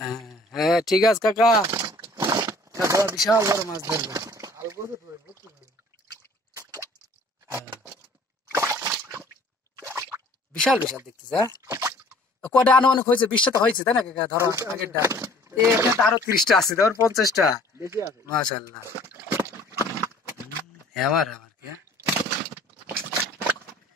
হ্যাঁ হ্যাঁ ঠিক আছে কাকা, কাকা বিশাল বড় মাছ ধরবে। বিশাল বিশাল দেখতেছে। হ্যাঁ কটা আনুমানিক হয়েছে? 20টা তো হয়েছে তাই না কাকা? ধরো আগেরটা এখানে তো আরো 30টা আছে, ধর 50টা। মাশাআল্লাহ। আমার আমার কি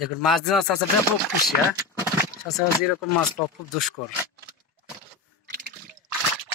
দেখুন মাছ ধরা চাষা ব্যাপক খুশি। হ্যাঁ সচরাচর এরকম মাছ পাওয়া খুব দুষ্কর।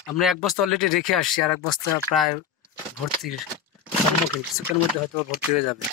আমরা এক বস্তা অলরেডি রেখে আসছি, আর এক বস্তা প্রায় ভর্তির সম্মুখীন, কিছুক্ষণের মধ্যে হয়তো ভর্তি হয়ে যাবে।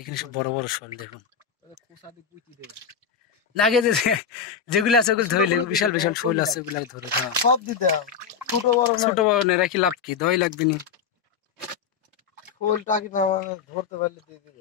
এখানে সব বড় বড় শোল দেখুন। লাগে যেগুলো আছে ওগুলো ধরলে, বিশাল বিশাল শোল আছে ওগুলো ধরে সব দিতে ছোট বড় নেই, রাখি লাভ কি? দই লাগবে নি শোলটা কি ধরতে পারলে দিয়ে দিবে।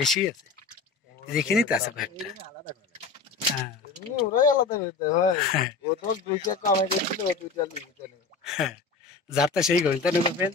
বেশি আছে দেখিনি তো আছে কয়েকটা। যারটা সেই গল্প তাই না করবেন।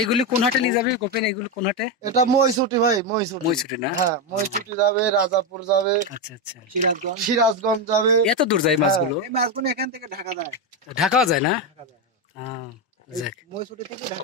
এগুলি কোন হাটে নিয়ে যাবে গোপেন? এগুলো কোন হাটে? এটা মইছুটি ভাই, মইছুটি না? হ্যাঁ মইছুটি যাবে, রাজাপুর যাবে, আচ্ছা আচ্ছা, সিরাজগঞ্জ যাবে। এত দূর যায় মাছগুলো? এই মাছগুলো এখান থেকে ঢাকা যায়। ঢাকাও যায় না?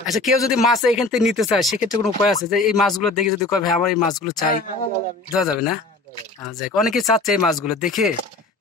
আচ্ছা কেউ যদি মাছ এখান থেকে নিতে চায় সেক্ষেত্রে কোনো উপায় আছে যে এই মাছগুলো দেখে যদি কয় ভাই আমার এই মাছগুলো চাই, দেওয়া যাবে না? যাক অনেকে চাচ্ছে এই মাছগুলো দেখে,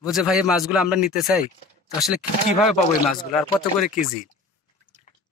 বুঝে ভাই এই মাছগুলো আমরা নিতে চাই, তো আসলে কিভাবে পাবো এই মাছগুলো আর কত করে কেজি?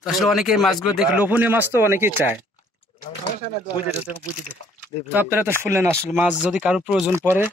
তো আসলে অনেকে এই মাছগুলো দেখে লোভনীয় মাছ তো অনেকেই চায়। তো আপনারা তো শুনলেন, আসলে মাছ যদি কারো প্রয়োজন পড়ে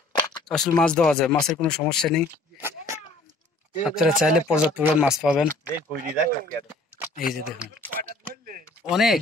তো আসলে মাছ দেওয়া যায়, মাছের কোনো সমস্যা নেই। আপনারা চাইলে পর্যাপ্ত পরিমাণ মাছ পাবেন। এই যে দেখুন অনেক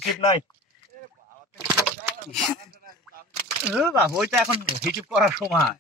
ওইটা এখন হিসাব করার সময়।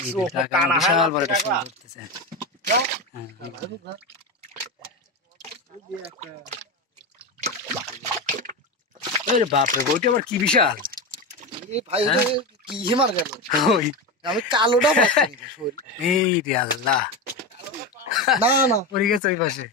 বিশাল বড় একটা শোল ধরতেছে। বাপরে বইটা আবার কি বিশাল! কি হিমার গেল আমি কালোটা এই রে আল্লাহ, না না পড়ে গেছে ওই পাশে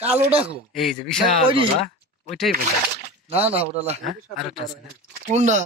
কালোটা। এই যে বিশাল ওইটাই বোঝা। না না ওটা আরেকটা আছে না? কোনটা?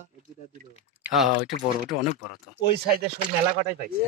হ্যাঁ ওইটা বড়, ওটা অনেক বড়। তো ওই সাইডে শোল মেলা কটাই পাইছে।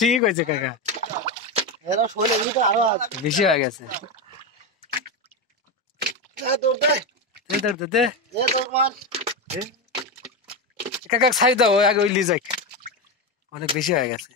ঠিক হয়েছে কাকা, এরা শোল এগুলো তো আরো বেশি হয়ে গেছে। কাকা ছাই দাও আগে, ওই লিজাক অনেক বেশি হয়ে গেছে।